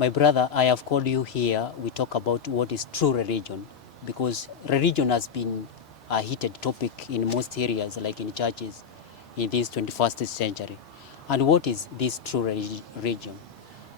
My brother, I have called you here. We talk about what is true religion, because religion has been a heated topic in most areas, like in churches, in this 21st century. And what is this true religion?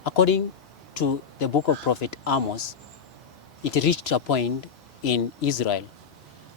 According to the book of prophet Amos, it reached a point in Israel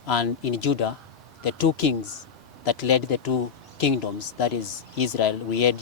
and in Judah, the two kings that led the two kingdoms, that is Israel, we had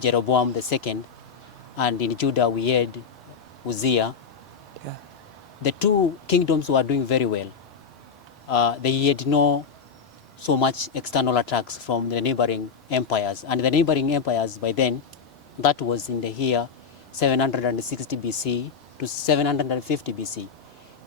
Jeroboam II, and in Judah we had Uzziah. Yeah. The two kingdoms were doing very well. They had no so much external attacks from the neighboring empires. And the neighboring empires by then, that was in the year 760 BC to 750 BC.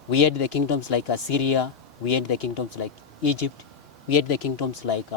We had the kingdoms like Assyria, we had the kingdoms like Egypt, we had the kingdoms like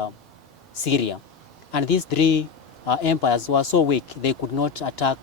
Syria. And these three empires were so weak, they could not attack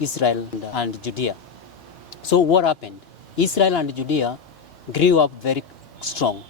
Israel and Judea. So what happened? Israel and Judea grew up very strong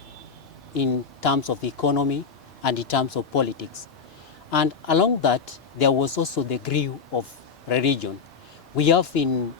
in terms of economy and in terms of politics. And along that, there was also the growth of religion. We have in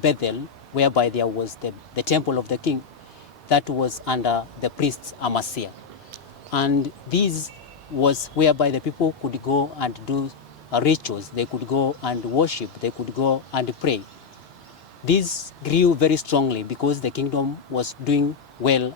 Bethel, whereby there was the temple of the king that was under the priest Amaziah. And this was whereby the people could go and do rituals, they could go and worship, they could go and pray. This grew very strongly because the kingdom was doing well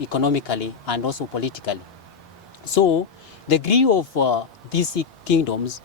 economically and also politically. So the growth of these kingdoms,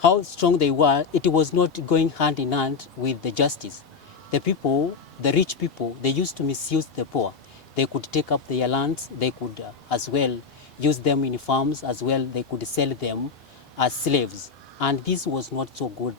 how strong they were, it was not going hand in hand with the justice. The people, the rich people, they used to misuse the poor. They could take up their lands, they could as well use them in farms, as well they could sell them as slaves. And this was not so good.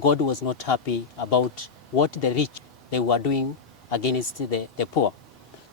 God was not happy about what the rich they were doing against the poor.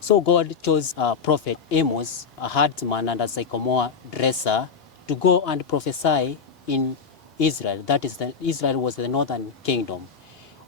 So God chose prophet Amos, a herdsman and a sycamore dresser, to go and prophesy in Israel. That is, Israel was the northern kingdom.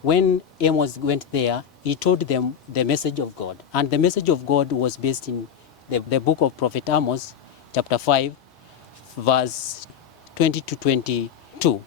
When Amos went there, he told them the message of God. And the message of God was based in the book of prophet Amos, chapter 5, verse 20 to 22.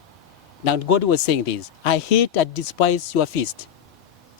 Now God was saying this: I hate and despise your feast.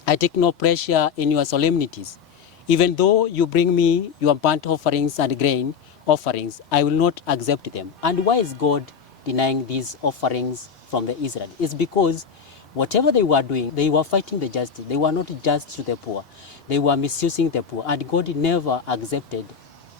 I take no pleasure in your solemnities. Even though you bring me your burnt offerings and grain offerings, I will not accept them. And why is God denying these offerings from the Israel? It's because whatever they were doing, they were fighting the justice. They were not just to the poor. They were misusing the poor. And God never accepted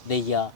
their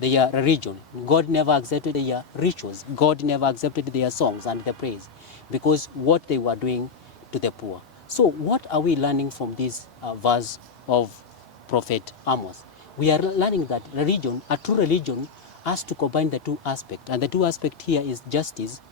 religion. God never accepted their rituals. God never accepted their songs and the praise, because what they were doing to the poor. So what are we learning from this verse of prophet Amos? We are learning that religion, a true religion, has to combine the two aspects. And the two aspects here is justice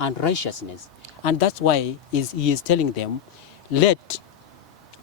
and righteousness. And that's why he is telling them, let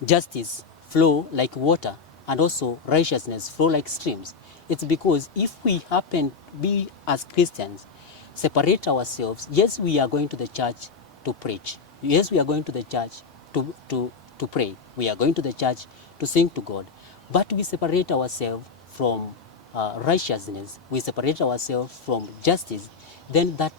justice flow like water and also righteousness flow like streams. It's because if we happen, we as Christians, separate ourselves, yes, we are going to the church to preach. Yes, we are going to the church to pray. We are going to the church to sing to God. But we separate ourselves from righteousness. We separate ourselves from justice. Then God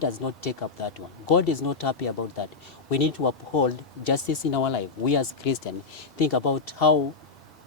does not take up that one. God is not happy about that. We need to uphold justice in our life. We as Christians, think about how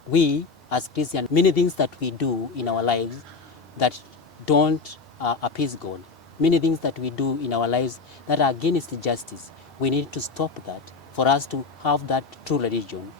we as Christians, many things that we do in our lives that don't appease God. Many things that we do in our lives that are against justice. We need to stop that for us to have that true religion.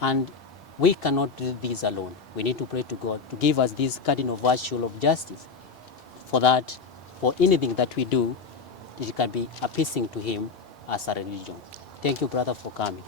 And we cannot do this alone. We need to pray to God to give us this cardinal virtue of justice. For that, for anything that we do, it can be appeasing to Him as a religion. Thank you, brother, for coming.